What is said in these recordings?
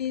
Not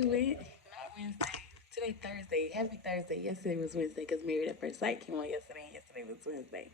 Wednesday. Today Thursday. Happy Thursday. Yesterday was Wednesday because Married at First Sight came on yesterday. Yesterday was Wednesday.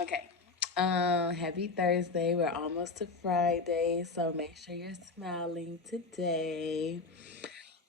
Okay. Happy Thursday. We're almost to Friday, so make sure you're smiling today.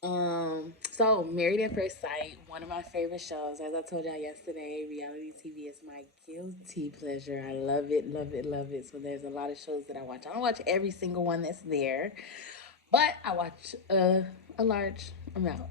So Married at First Sight, one of my favorite shows. As I told y'all yesterday, reality TV is my guilty pleasure. I love it, love it, love it. So there's a lot of shows that I watch. I don't watch every single one that's there, but I watch a large amount.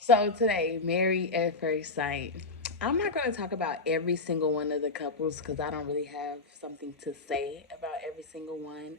So today, Married at First Sight. I'm not going to talk about every single one of the couples because I don't really have something to say about every single one.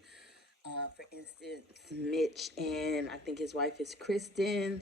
For instance, Mitch and I think his wife is Krysten.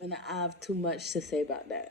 And I have too much to say about that.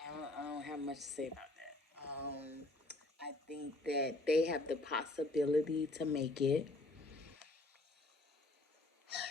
I don't have much to say about that. I think that they have the possibility to make it.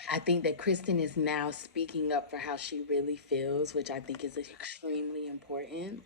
I think that Kristen is now speaking up for how she really feels, which I think is extremely important.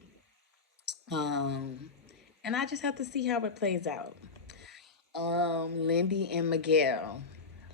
Um, and I just have to see how it plays out. Lindy and Miguel.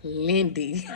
Lindy.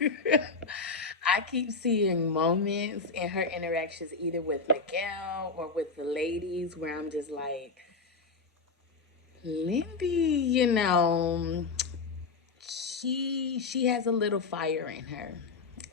I keep seeing moments in her interactions either with Miguel or with the ladies where I'm just like, Lindy, she has a little fire in her.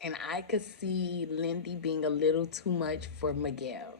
And I could see Lindy being a little too much for Miguel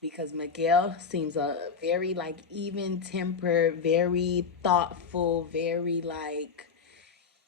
because Miguel seems a very like even tempered, very thoughtful, very like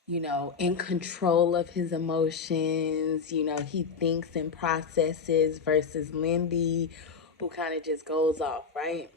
in control of his emotions. He thinks and processes versus Lindy, who kind of just goes off, right?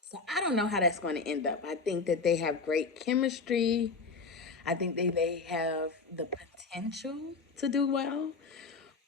So I don't know how that's going to end up. I think that they have great chemistry. I think they have the potential to do well.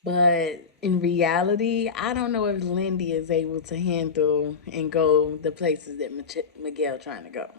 But in reality, I don't know if Lindy is able to handle and go the places that Miguel trying to go.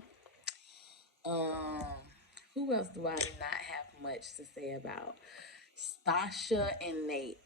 Um, who else do I not have much to say about? Stacia and Nate.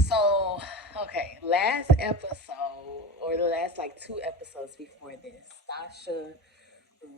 So, okay, last episode or the last like two episodes before this, Stacia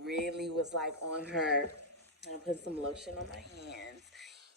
really was like on her. I put some lotion on my hands.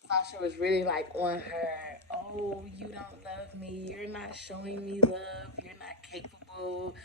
Sasha was really like on her, oh, you don't love me. You're not showing me love. You're not capable.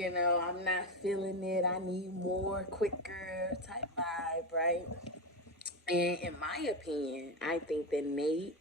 I'm not feeling it. I need more, quicker type vibe, right? And in my opinion, I think that Nate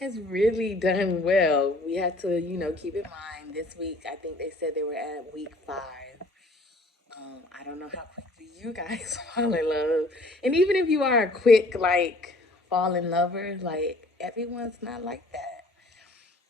has really done well. We have to, keep in mind this week, I think they said they were at week 5. I don't know how quickly you guys fall in love. And even if you are a quick, like, fall in lover, like, everyone's not like that.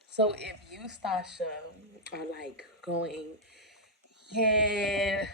So if you, Stasha, are like going head,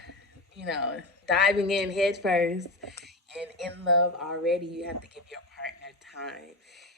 you know, diving in head first and in love already, you have to give your partner time.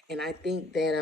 And I think that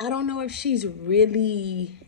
I don't know if she's really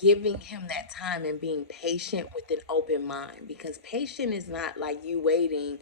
giving him that time and being patient with an open mind, because patient is not like you waiting,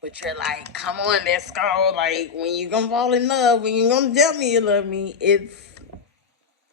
but you're like, come on, let's go. Like, when you gonna fall in love, when you gonna tell me you love me, it's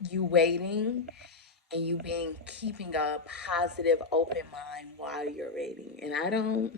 you waiting and you being keeping a positive open mind while you're waiting. And I don't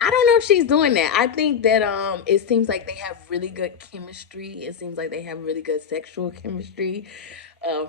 know if she's doing that. I think that it seems like they have really good chemistry. It seems like they have really good sexual chemistry.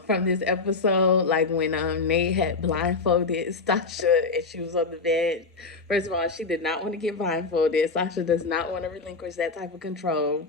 From this episode, like when Nate had blindfolded Sasha and she was on the bed. First of all, she did not want to get blindfolded. Sasha does not want to relinquish that type of control,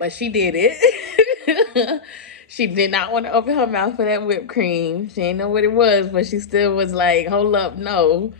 but she did it. She did not want to open her mouth for that whipped cream. She didn't know what it was, but she still was like, "Hold up, no."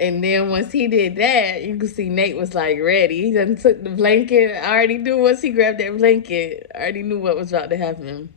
And then once he did that, you could see Nate was like ready. He done took the blanket. I already knew once he grabbed that blanket. I already knew what was about to happen.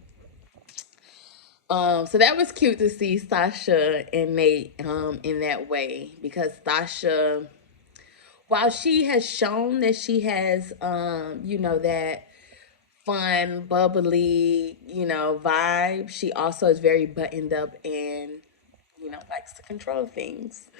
So that was cute to see Sasha and Nate in that way, because Sasha, while she has shown that she has that fun, bubbly, vibe, she also is very buttoned up and likes to control things.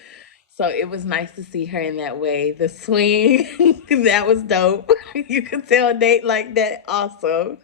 So it was nice to see her in that way. The swing, that was dope. You could tell Nate like that also.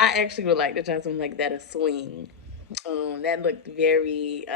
I actually would like to try something like that, a swing. That looked very,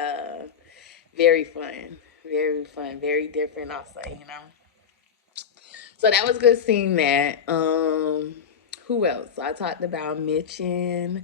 very fun. Very fun, very different also, So that was good seeing that. Who else? So I talked about Mitch and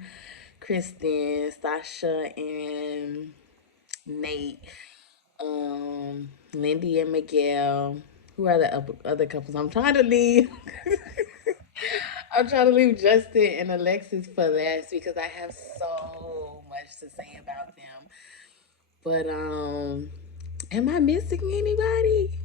Krysten, Stacia and Nate, Lindy and Miguel. Who are the other couples? I'm trying to leave. I'm trying to leave Justin and Alexis for last because I have so much to say about them. But am I missing anybody?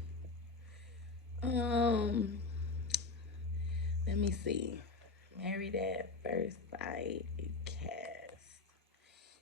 Um, let me see. Married at first sight cast.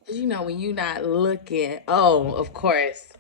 Cause when you're not looking. Oh, of course.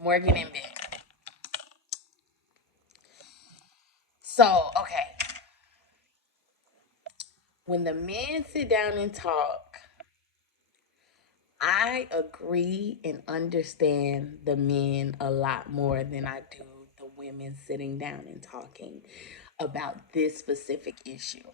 Morgan and Ben. So okay, when the men sit down and talk, I agree and understand the men a lot more than I do the women sitting down and talking about this specific issue.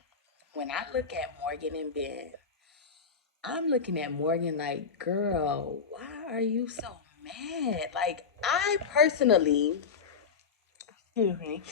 When I look at Morgan and Ben, I'm looking at Morgan like, girl, why are you so mad? Like, excuse me,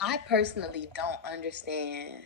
I personally don't understand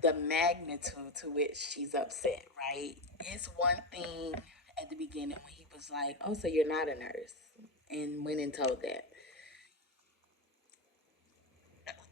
the magnitude to which she's upset, right? It's one thing at the beginning when he was like, oh, so you're not a nurse, and went and told that.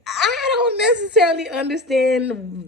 I don't necessarily understand,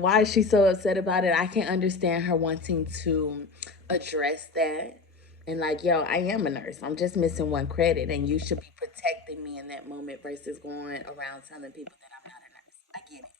why she's so upset about it. I can understand her wanting to address that and like, yo, I am a nurse. I'm just missing one credit, and you should be protecting me in that moment versus going around telling people that I'm not a nurse. I get it.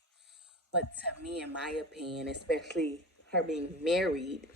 But to me, in my opinion, especially her being married,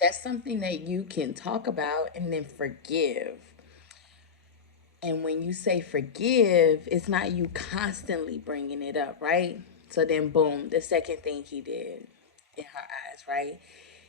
that's something that you can talk about and then forgive. And when you say forgive, it's not you constantly bringing it up, right? So then, boom, the second thing he did in her eyes, right?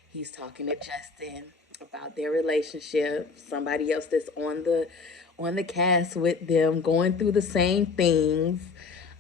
He's talking to Justin about their relationship. Somebody else that's on the cast with them, going through the same things.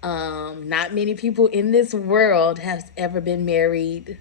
Not many people in this world have ever been married,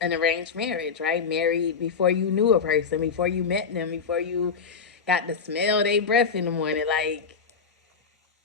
an arranged marriage, right? Married before you knew a person, before you met them, before you got to smell their breath in the morning. Like,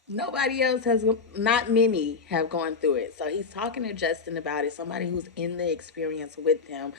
nobody else has, not many have gone through it. So he's talking to Justin about it, somebody who's in the experience with him,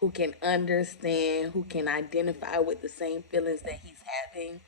who can understand, who can identify with the same feelings that he's having.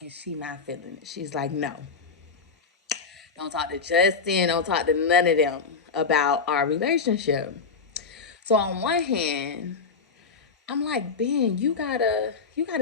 And she not feeling it. She's like, no, don't talk to Justin, don't talk to none of them about our relationship. So on one hand, I'm like, Ben, you gotta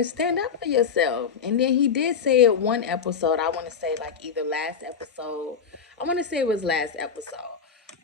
stand up for yourself. And then he did say it one episode. I want to say like either last episode. I want to say it was last episode,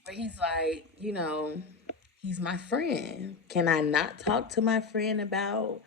where he's like, he's my friend. Can I not talk to my friend about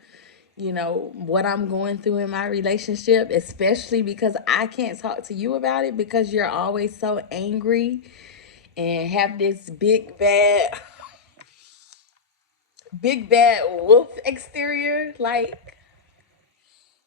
what I'm going through in my relationship, especially because I can't talk to you about it because you're always so angry and have this big bad wolf exterior. Like,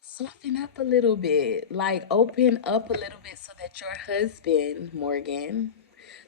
soften up a little bit, like open up a little bit so that your husband, Morgan,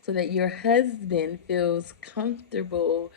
so that your husband feels comfortable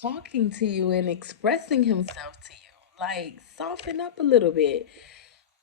talking to you and expressing himself to you. Like, soften up a little bit.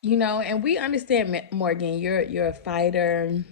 And we understand, Morgan, you're a fighter.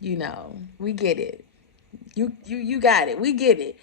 We get it. You got it. We get it.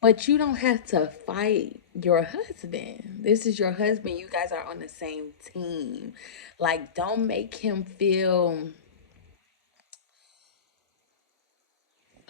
But you don't have to fight your husband. This is your husband. You guys are on the same team. Like, don't make him feel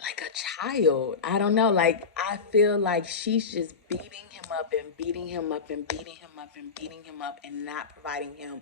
like a child. I don't know. Like, I feel like she's just beating him up and beating him up and beating him up and beating him up and not providing him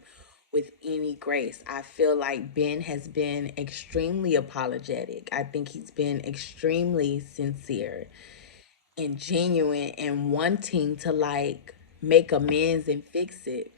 with any grace. I feel like Ben has been extremely apologetic. I think he's been extremely sincere and genuine and wanting to like make amends and fix it.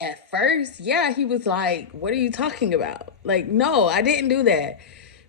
At first, yeah, he was like, what are you talking about? Like, no, I didn't do that.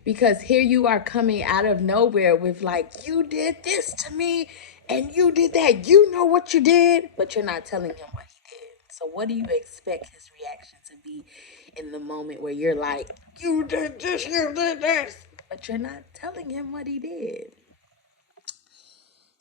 Because here you are coming out of nowhere with like, you did this to me and you did that. You know what you did, but you're not telling him what he did. So what do you expect his reaction to be in the moment where you're like, you did this, you did this, but you're not telling him what he did?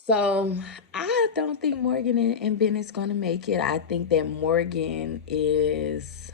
So I don't think Morgan and Ben is going to make it. I think that Morgan is,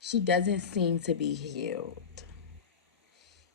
she doesn't seem to be healed.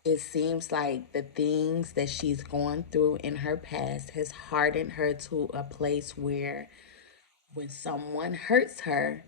It seems like the things that she's gone through in her past has hardened her to a place where when someone hurts her,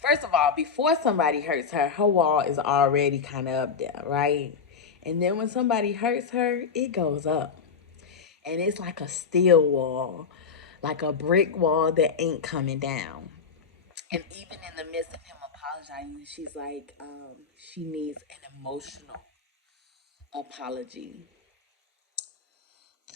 first of all, before somebody hurts her, her wall is already kind of up there, right? And then when somebody hurts her, it goes up. And it's like a steel wall, like a brick wall that ain't coming down. And even in the midst of him apologizing, she's like, she needs an emotional apology.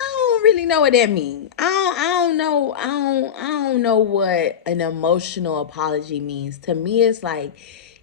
I don't really know what that means. I don't know. I don't know what an emotional apology means. To me, it's like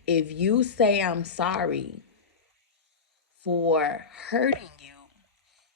if you say I'm sorry for hurting you,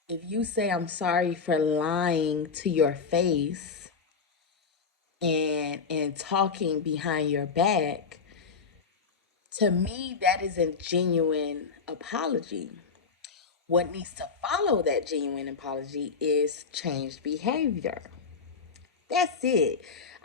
if you say I'm sorry for lying to your face and talking behind your back, to me that is a genuine apology. What needs to follow that genuine apology is changed behavior. That's it.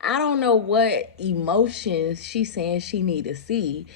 I don't know what emotions she's saying she need to see.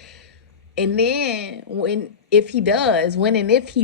And then when and if he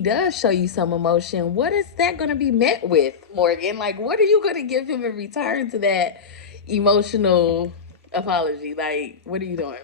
does show you some emotion, what is that going to be met with, Morgan? Like, what are you going to give him in return to that emotional apology? Like, what are you doing?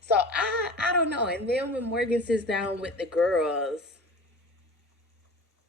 So I don't know. And then when Morgan sits down with the girls,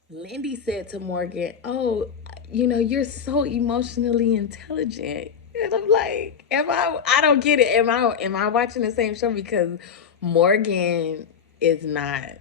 Lindy said to Morgan, "Oh, you're so emotionally intelligent." And I'm like, I don't get it. Am I watching the same show? Because Morgan is not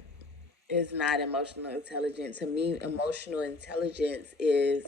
emotional intelligence. To me, emotional intelligence is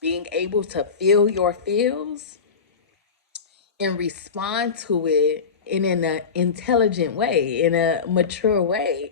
being able to feel your feels and respond to it in an intelligent way, in a mature way.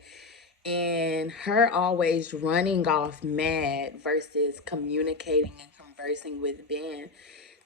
And her always running off mad versus communicating and conversing with Ben,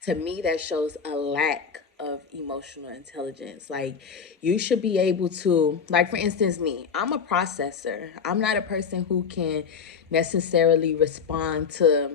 to me, that shows a lack of emotional intelligence. Like, you should be able to, like, for instance, me, I'm a processor. I'm not a person who can necessarily respond to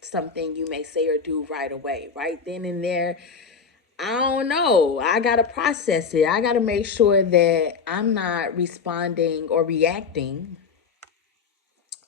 something you may say or do right away, right then and there. I don't know. I got to process it. I got to make sure that I'm not responding or reacting.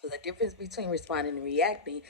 There's a difference between responding and reacting.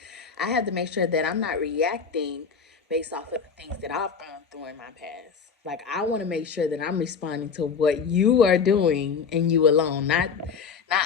I have to make sure that I'm not reacting based off of the things that I've gone through in my past. Like, I want to make sure that I'm responding to what you are doing and you alone, not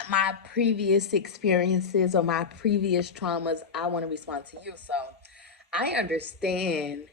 my previous experiences or my previous traumas. I want to respond to you. So I understand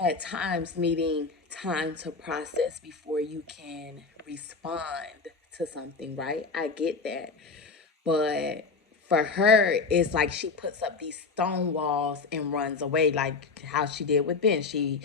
at times needing time to process before you can respond to something, right? I get that. But for her, it's like she puts up these stone walls and runs away, like how she did with Ben. She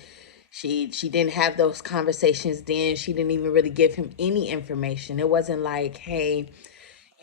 didn't have those conversations then. She didn't even really give him any information. It wasn't like, hey,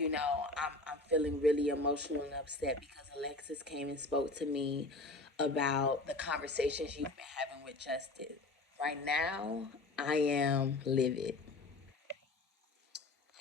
I'm feeling really emotional and upset because Alexis came and spoke to me about the conversations you've been having with Justice. Right now, I am livid.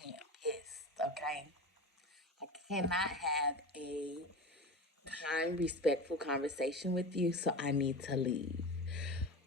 I am pissed, okay? I cannot have a kind, respectful conversation with you, so I need to leave.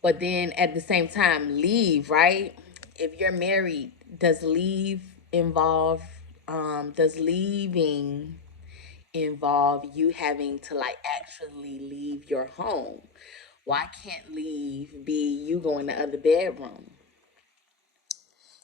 But then at the same time, leave, right? If you're married, involve, does leaving involve you having to like actually leave your home? Why can't leave be you going to the other bedroom?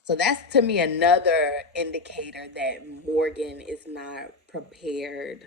So that's to me another indicator that Morgan is not prepared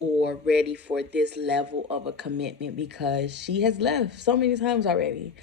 or ready for this level of a commitment because she has left so many times already.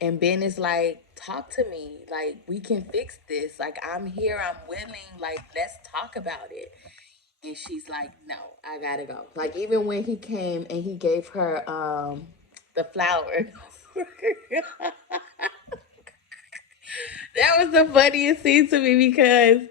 And Ben is like, talk to me. Like, we can fix this. Like, I'm here. I'm willing. Like, let's talk about it. And she's like, no, I gotta go. Like, even when he came and he gave her the flowers. That was the funniest scene to me because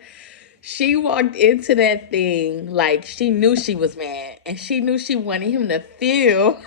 she walked into that thing like she knew she was mad and she knew she wanted him to feel.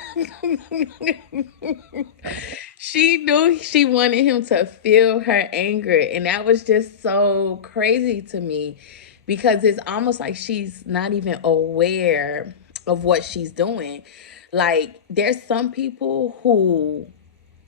She knew she wanted him to feel her anger. And that was just so crazy to me because it's almost like she's not even aware of what she's doing. Like, there's some people who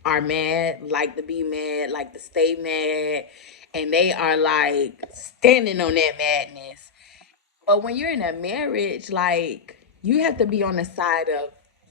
are mad, like to be mad, like to stay mad, and they are like standing on that madness. But when you're in a marriage, like, you have to be on the side of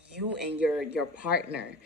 you and your partner.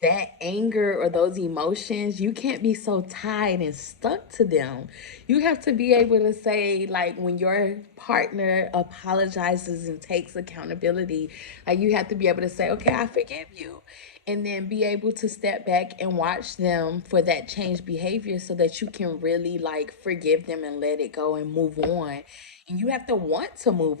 That anger or those emotions, you can't be so tied and stuck to them. You have to be able to say, like, when your partner apologizes and takes accountability, like, you have to be able to say, okay, I forgive you. And then be able to step back and watch them for that changed behavior so that you can really, like, forgive them and let it go and move on. And you have to want to move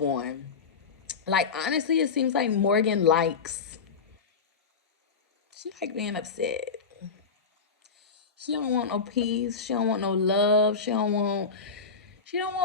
on. Like, honestly, it seems like Morgan likes, she like being upset. She don't want no peace. She don't want no love. She don't want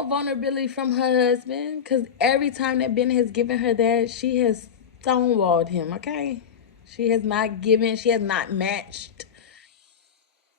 vulnerability from her husband. Cause every time that Ben has given her that, she has stonewalled him, okay? She has not given, she has not matched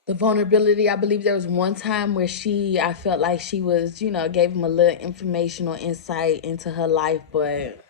the vulnerability. I believe there was one time where I felt like she was, gave him a little informational insight into her life, but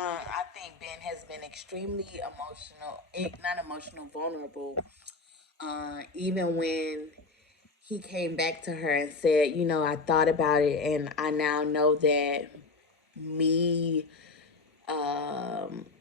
I think Ben has been extremely emotional, not emotional, vulnerable. Even when he came back to her and said, I thought about it and I now know that me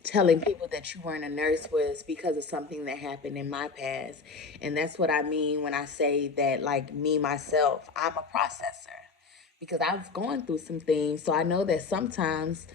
telling people that you weren't a nurse was because of something that happened in my past. And that's what I mean when I say that, like, me, myself, I'm a processor because I've gone through some things. So I know that sometimes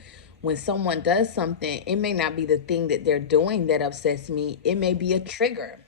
when someone does something, it may not be the thing that they're doing that upsets me, it may be a trigger.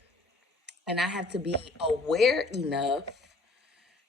And I have to be aware enough,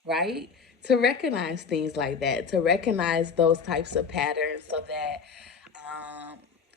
right, to recognize things like that, to recognize those types of patterns so that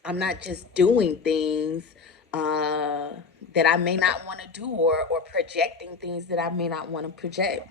I'm not just doing things uh, that I may not want to do, or projecting things that I may not want to project.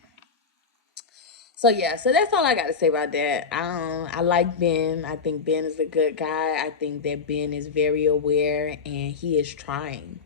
So yeah, so that's all I got to say about that. I like Ben. I think Ben is a good guy. I think that Ben is very aware and he is trying.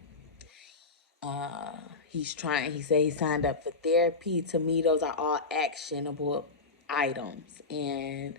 He's trying. He said he signed up for therapy. To me, those are all actionable items. And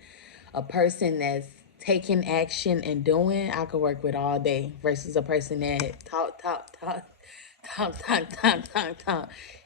a person that's taking action and doing, I could work with all day versus a person that talk,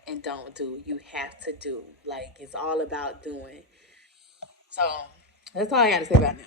and don't do. You have to do. Like, it's all about doing. So that's all I got to say about now.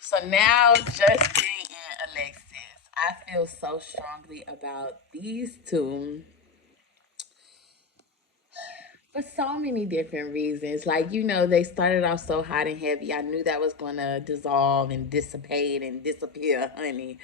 So now, Justin and Alexis. I feel so strongly about these two for so many different reasons. Like, they started off so hot and heavy. I knew that was going to dissolve and dissipate and disappear, honey.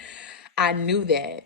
I knew that.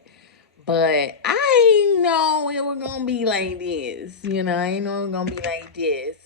But I ain't know it was going to be like this. I ain't know it was going to be like this.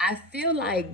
I feel like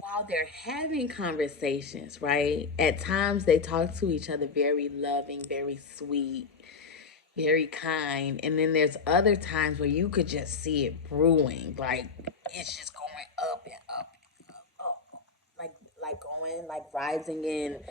while they're having conversations, right, at times they talk to each other very loving, very sweet, very kind. And then there's other times where you could just see it brewing. Like, it's just going up and up and up. Like going, like rising in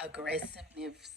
aggressiveness.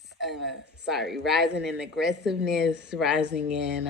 Rising in aggressiveness, rising in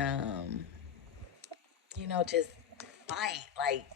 just fight. Like,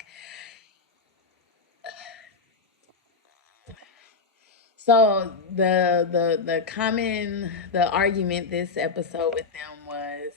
so the argument this episode with them was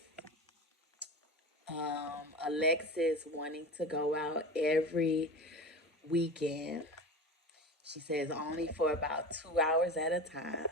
Alexis wanting to go out every weekend. She says only for about 2 hours at a time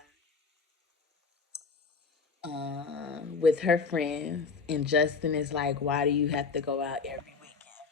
with her friends. And Justin is like, why do you have to go out every weekend?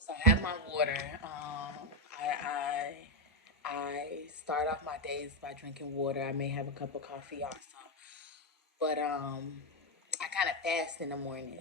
So I have my water. I start off my days by drinking water. I may have a cup of coffee also. But I kind of fast in the morning.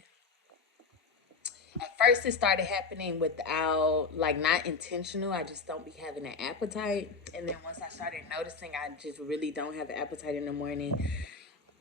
At first, it started happening without, like, not intentional. I just don't be having an appetite. And then once I started noticing I just really don't have an appetite in the morning,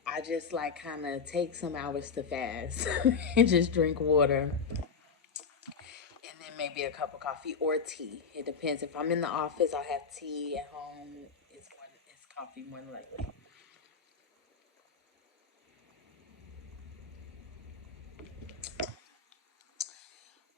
I just, like, kind of take some hours to fast and just drink water. And then maybe a cup of coffee or tea. It depends. If I'm in the office, I'll have tea. At home, it's coffee more than likely.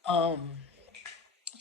Um,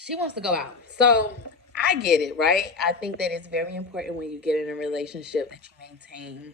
She wants to go out. So I get it, right? I think that it's very important when you get in a relationship that you maintain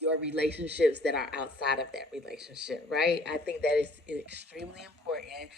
your relationships that are outside of that relationship, right? I think that is extremely important.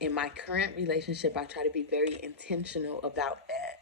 In my current relationship, I try to be very intentional about that.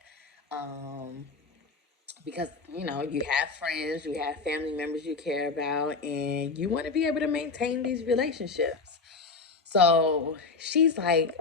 Because you have friends, you have family members you care about, and you want to be able to maintain these relationships. So she's like,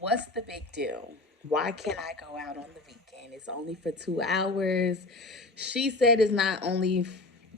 what's the big deal? Why can't I go out on the weekend? It's only for 2 hours. She said it's not only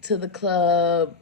to the club.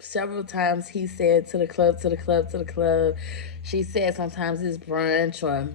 Several times he said to the club, to the club, to the club. She said sometimes it's brunch or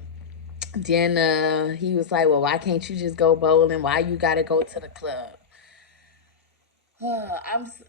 dinner. He was like, well, why can't you just go bowling? Why you gotta go to the club?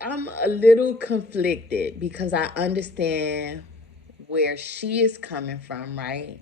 I'm a little conflicted because I understand where she is coming from, right?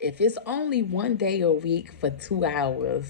If it's only one day a week for 2 hours,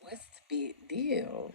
what's the big deal?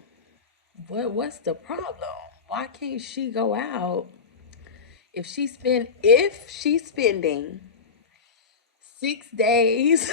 What's the problem? Why can't she go out if she's spending 6 days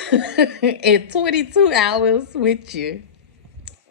and 22 hours with you?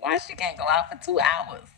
Why she can't go out for 2 hours?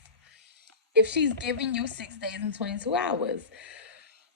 If she's giving you 6 days and 22 hours.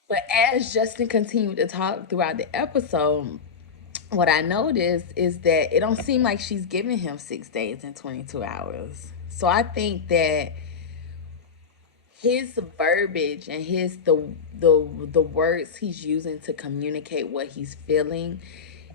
But as Justin continued to talk throughout the episode, what I noticed is that it don't seem like she's giving him 6 days and 22 hours. So I think that his verbiage and the words he's using to communicate what he's feeling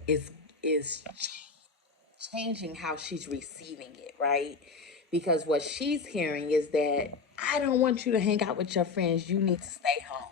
is is changing how she's receiving it, right? Because what she's hearing is that I don't want you to hang out with your friends. You need to stay home.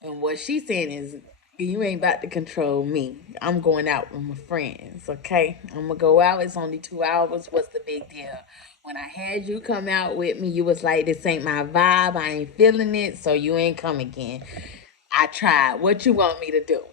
And what she's saying is, you ain't about to control me. I'm going out with my friends, okay? I'm gonna go out. It's only 2 hours. What's the big deal? When I had you come out with me, you was like, this ain't my vibe. I ain't feeling it, so you ain't come again. I tried. What you want me to do?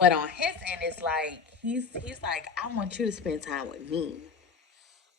But on his end, it's like he's like, I want you to spend time with me.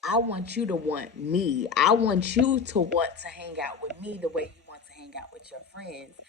I want you to want me. I want you to want to hang out with me the way you want to hang out with your friends.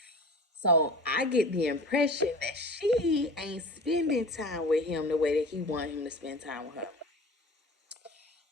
So I get the impression that she ain't spending time with him the way that he want him to spend time with her.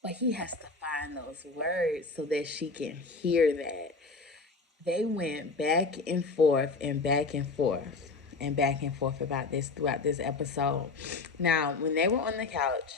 But he has to find those words so that she can hear that. They went back and forth and back and forth and back and forth about this throughout this episode. Now, when they were on the couch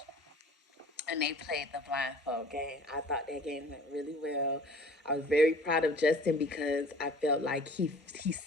and they played the blindfold game, I thought that game went really well. I was very proud of Justin because I felt like he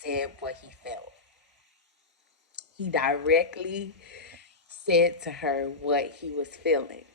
said what he felt. He directly said to her what he was feeling.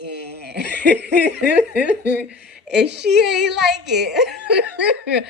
And and she ain't like it.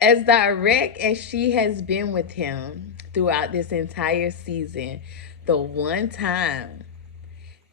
As direct as she has been with him throughout this entire season, the one time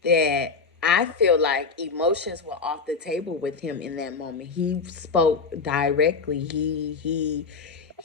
that I feel like emotions were off the table with him in that moment. He spoke directly. He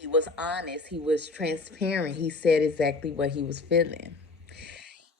was honest. He was transparent. He said exactly what he was feeling.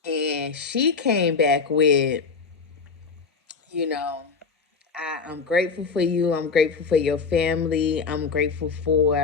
And she came back with, you know, I'm grateful for you. I'm grateful for your family. I'm grateful for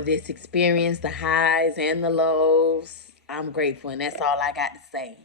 this experience, the highs and the lows. I'm grateful, and that's all I got to say.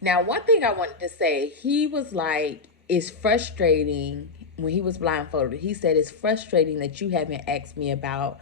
Now, one thing I wanted to say, he was like, it's frustrating when he was blindfolded. He said, it's frustrating that you haven't asked me about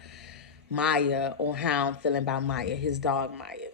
Maya or how I'm feeling about Maya, his dog Maya.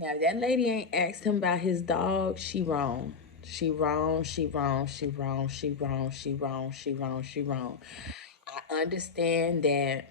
Now, if that lady ain't asked him about his dog, she wrong. She wrong, she wrong, she wrong, she wrong, she wrong, she wrong, she wrong. I understand that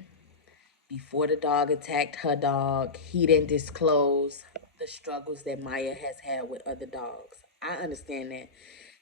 before the dog attacked her dog, he didn't disclose the struggles that Maya has had with other dogs. I understand that.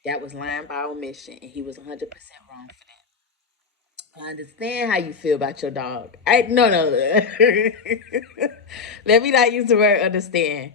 That was lying by omission, and he was 100% wrong for that. I understand how you feel about your dog. No. Let me not use the word understand.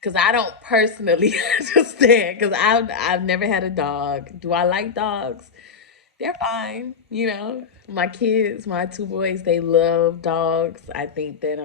Because I don't personally understand. Because I've never had a dog. Do I like dogs? They're fine. My kids, my two boys, they love dogs. I think that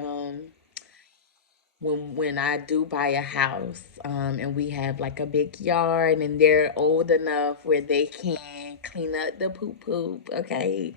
when I do buy a house, and we have like a big yard and they're old enough where they can clean up the poop, okay,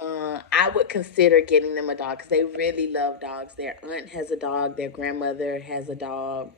I would consider getting them a dog because they really love dogs. Their aunt has a dog. Their grandmother has a dog.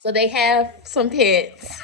So they have some pets.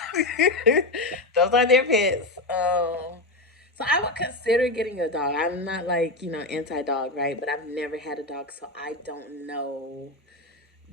Those are their pets. So I would consider getting a dog. I'm not like, anti-dog, right? But I've never had a dog, so I don't know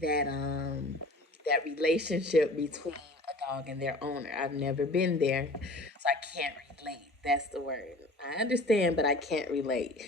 that that relationship between a dog and their owner. I've never been there, so I can't relate. That's the word. I understand, but I can't relate.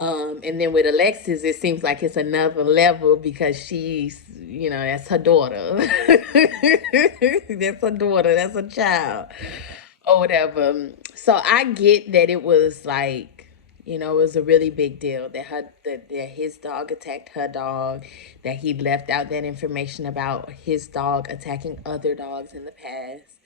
And then with Alexis, it seems like it's another level because she's, that's her daughter. That's her daughter. That's a child or whatever. So I get that it was like, it was a really big deal that his dog attacked her dog, that he left out that information about his dog attacking other dogs in the past.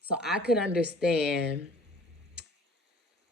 So I could understand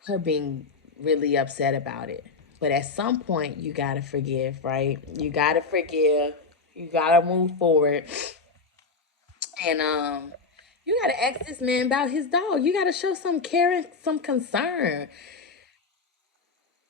her being really upset about it. But at some point, you gotta forgive, right? You gotta forgive. You gotta move forward, and you gotta ask this man about his dog. You gotta show some care and some concern.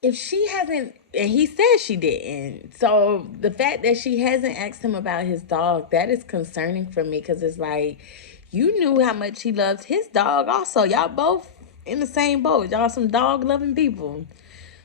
If she hasn't, and he said she didn't, so the fact that she hasn't asked him about his dog, that is concerning for me because it's like you knew how much he loves his dog. Also, y'all both in the same boat. Y'all some dog loving people.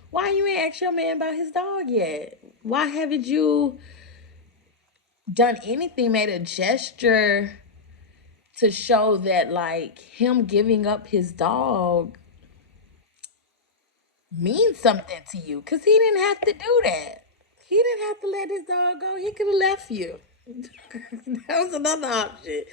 Why you ain't asked your man about his dog yet? Why haven't you done anything, made a gesture to show that like him giving up his dog means something to you? Cause he didn't have to do that. He didn't have to let his dog go. He could have left you. That was another option.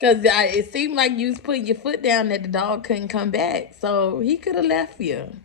Cause it seemed like you was putting your foot down that the dog couldn't come back. So he could have left you.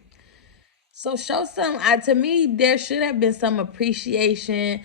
So show some. To me, there should have been some appreciation.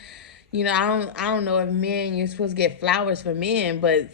I don't know if men you're supposed to get flowers for men, but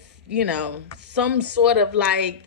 some sort of like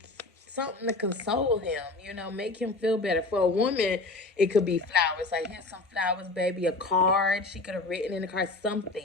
something to console him. Make him feel better. For a woman, it could be flowers. Like here's some flowers, baby. A card she could have written in the card. Something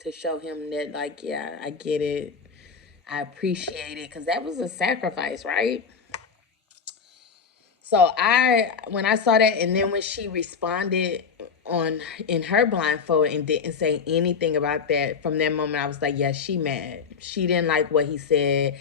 to show him that like, yeah, I get it. I appreciate it because that was a sacrifice, right? So when I saw that, and then when she responded on in her blindfold and didn't say anything about that, from that moment I was like, yeah, she mad. She didn't like what he said.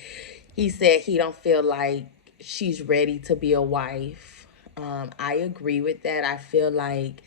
He said he don't feel like she's ready to be a wife. I agree with that. I feel like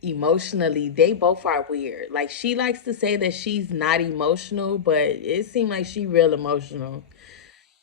emotionally they both are weird. Like she likes to say that she's not emotional, but it seemed like she real emotional.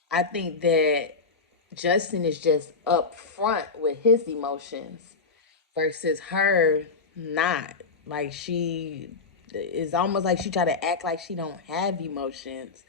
I think that Justin is just upfront with his emotions versus her not. Like she is almost like she try to act like she don't have emotions.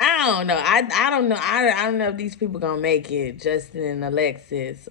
I don't know. I don't know. I don't know if these people gonna make it. Justin and Alexis.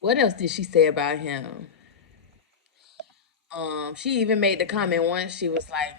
What else did she say about him? She even made the comment once. She was like,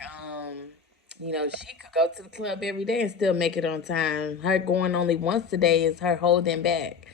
she could go to the club every day and still make it on time. Her going only once a day is her holding back.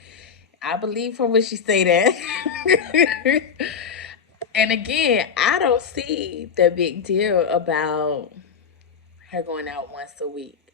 I believe her when she say that. And again, I don't see the big deal about her going out once a week.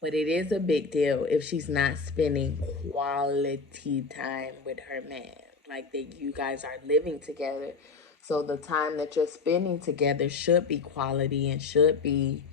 But it is a big deal if she's not spending quality time with her man. Like that you guys are living together. So the time that you're spending together should be quality and should be,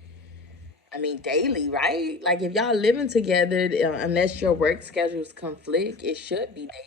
I mean, daily, right? Like if y'all living together, unless your work schedules conflict, it should be daily.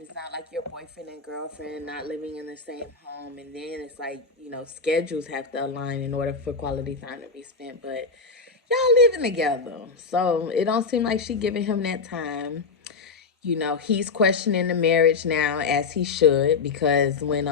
It's not like your boyfriend and girlfriend not living in the same home, and then it's like schedules have to align in order for quality time to be spent. But y'all living together, so it don't seem like she giving him that time. He's questioning the marriage now, as he should, because when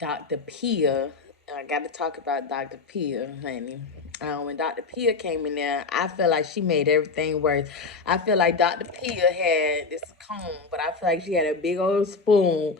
Dr. Pia, I got to talk about Dr. Pia, honey. When Dr. Pia came in there, I feel like she made everything worse. I feel like Dr. Pia had this comb, but I feel like she had a big old spoon,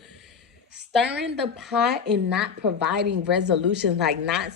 stirring the pot and not providing resolutions, like not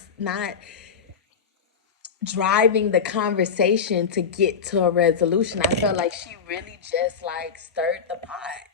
driving the conversation to get to a resolution. I felt like she really just like stirred the pot,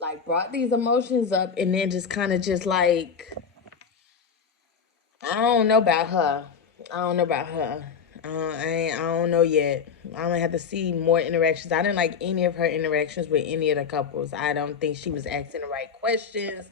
like brought these emotions up, and then just kind of just like I don't know about her. I don't know about her. I don't know yet. I'm gonna have to see more interactions. I didn't like any of her interactions with any of the couples. I don't think she was asking the right questions.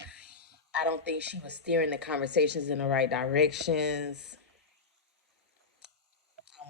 I don't think she was steering the conversations in the right directions.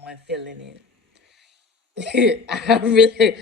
I wasn't feeling it. I really,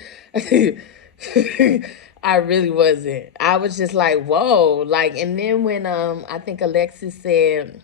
I really wasn't. I was just like, whoa, like, and then when I think Alexis said,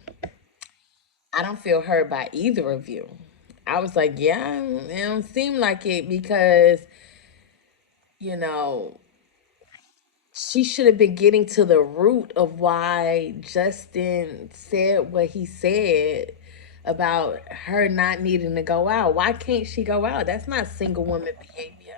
I don't feel hurt by either of you. I was like, yeah, it don't seem like it because you know she should have been getting to the root of why Justin said what he said about her not needing to go out. Why can't she go out? That's not single woman behavior.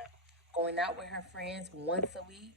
Going out with her friends once a week.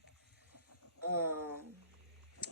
Um,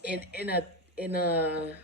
in a in a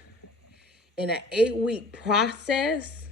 in an 8 week process,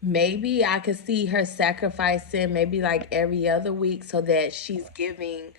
maybe I could see her sacrificing maybe like every other week so that she's giving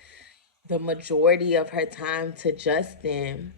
the majority of her time to Justin.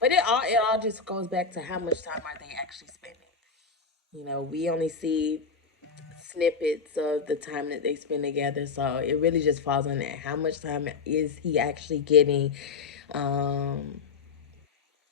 But it all just goes back to how much time are they actually spending. We only see snippets of the time that they spend together, so it really just falls on that. How much time is he actually getting um,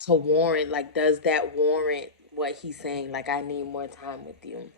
to warrant? Like, does that warrant what he's saying? Like, I need more time with you.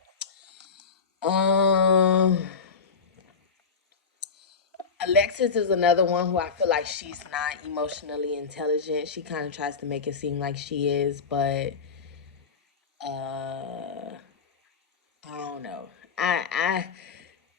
Um, Alexis is another one who I feel like she's not emotionally intelligent. She kind of tries to make it seem like she is, but uh, I don't know. I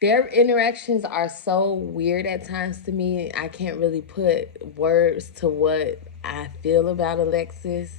their interactions are so weird at times to me. I can't really put words to what I feel about Alexis.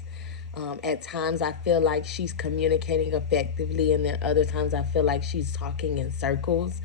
At times, I feel like she's communicating effectively, and then other times, I feel like she's talking in circles.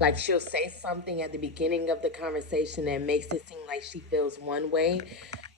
Like she'll say something at the beginning of the conversation that makes it seem like she feels one way,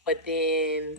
but then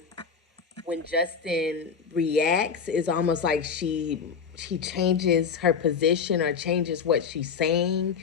when Justin reacts, it's almost like she changes her position or changes what she's saying.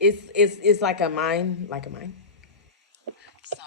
It's like a mind. So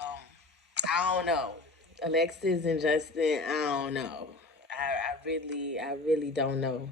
I don't know. Alexis and Justin, I don't know. I really don't know.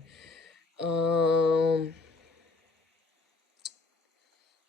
Um,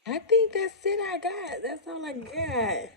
I think that's it. I got. That's all I got.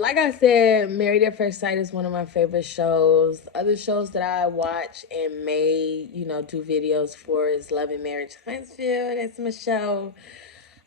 Like I said, Married at First Sight is one of my favorite shows. Other shows that I watch and may, do videos for is Love and Marriage Huntsville. That's my show.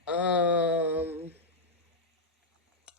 Um,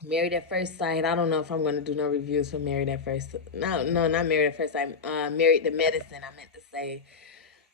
Married at First Sight. I don't know if I'm gonna do no reviews for Married at First. No, no, not Married at First Sight. Married to Medicine. I meant to say.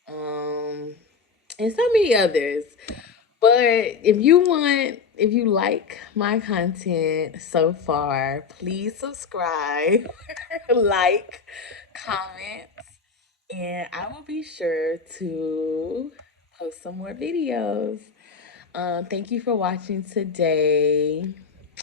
Um, and so many others. But if you like my content so far, please subscribe, like, comment, and I will be sure to post some more videos. Thank you for watching today.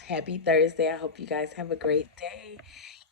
Happy Thursday. I hope you guys have a great day.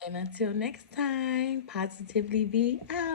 And until next time, positively be out.